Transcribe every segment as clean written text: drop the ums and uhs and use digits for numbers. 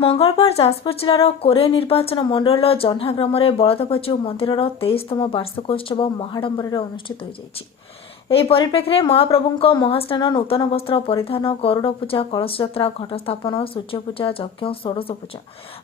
मंगलवार जाजपुर जिलार कोरे निर्वाचन मंडल जह्ना ग्राम बलदेवजीउ मंदिर 23तम वार्षिकोत्सव महाडंबर अनुष्ठित हो परिप्रेक्षी में महाप्रभु महास्नान नूतन वस्त्र परिधान गरुड़ पूजा कलश यात्रा घट स्थापन सूर्य पूजा यज्ञ षोडश पूजा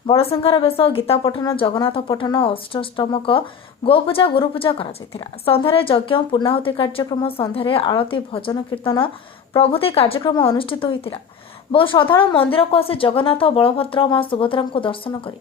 बड़सिंहार बेश गीता पठन जगन्नाथ पठन अष्टष्टमक गोपूजा गुरुपूजा सन्धार यज्ञ पूर्णाहुति कार्यक्रम सन्धार आरती भजन कीर्तन प्रभृति कार्यक्रम अनुष्ठित होता। बहु श्रद्धालु मंदिर को आसी जगन्नाथ बलभद्र मां सुभद्रा को दर्शन कर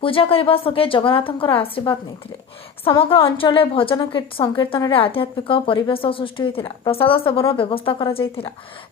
पूजा करने संगे जगन्नाथ आशीर्वाद नहीं समग्र अंचल भजन संकीर्तन में आध्यात्मिक परिवेश सृष्टि होता। प्रसाद सेवन व्यवस्था कर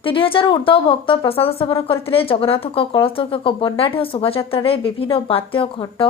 3000 ऊर्ध्व भक्त प्रसाद सेवन करते। जगन्नाथ कलश एक बंडाढ़ शोभायात्रा विभिन्न बाद्य घट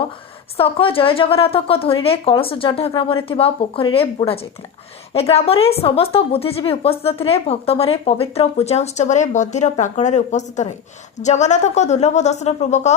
सख जय जगन्नाथ धोरी कलश जड्ढा ग्राम पोखरी में बुड़ा जाता। ए ग्राम समस्त बुद्धिजीवी उपस्थित थे। भक्त मैंने पवित्र पूजा उत्सव में मंदिर प्रांगण में उपस्थित रही जगन्नाथ दुर्लभ दर्शन पूर्वक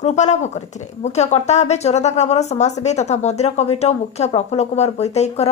कृपालाभ करते। मुख्य कर्ता भाव चोरदा ग्राम समाजसेवी तथा मंदिर कमिटी मुख्य प्रफुल्ल कुमार बोईताईकर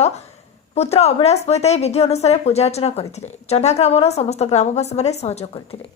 पुत्र अभिलाष बोईताई विधि अनुसार पूजा अर्चना करते। जड्ढा ग्राम समस्त ग्रामवासी सहयोग करते।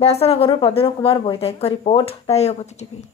व्यासनगर प्रदीप कुमार बोईताई रिपोर्ट रायपति टीवी।